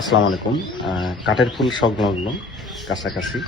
আসসালামু আলাইকুম। কাঠের ফুল সংলগ্ন কাছাকাছি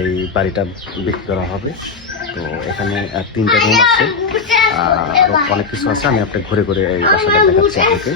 এই বাড়িটা বিক্রি করা হবে। তো এখানে 3টা রুম আছে, আরও অনেক কিছু আছে। আমি আপনাকে ঘুরে ঘুরে এই বাসাটা দেখাচ্ছি আপনাকে।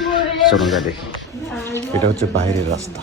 চলুন যা দেখি। এটা হচ্ছে বাইরের রাস্তা,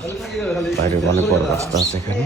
বাইরের অনেক বড় রাস্তা আছে এখানে।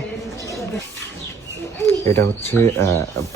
এটা হচ্ছে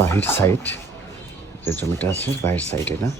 বাহির সাইড, যে জমিটা আছে বাহির সাইডে না,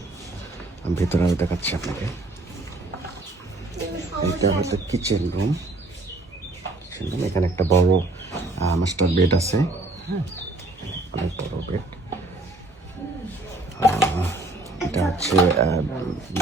আমি ভেতরে দেখাচ্ছি আপনাকে। এটা হচ্ছে কিচেন রুম। এখানে একটা বড় মাস্টার বেড আছে, হ্যাঁ, অনেক বড় বেড। এটা হচ্ছে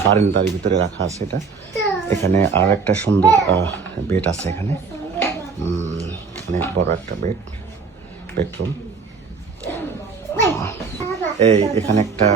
বারান্দার ভিতরে রাখা আছে এটা। এখানে আর একটা সুন্দর বেড আছে এখানে, অনেক বড় একটা বেডরুম। এখানে একটা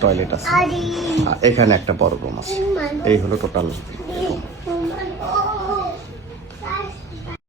টয়লেট আছে, এখানে একটা বড় রুম আছে। এই হলো টোটাল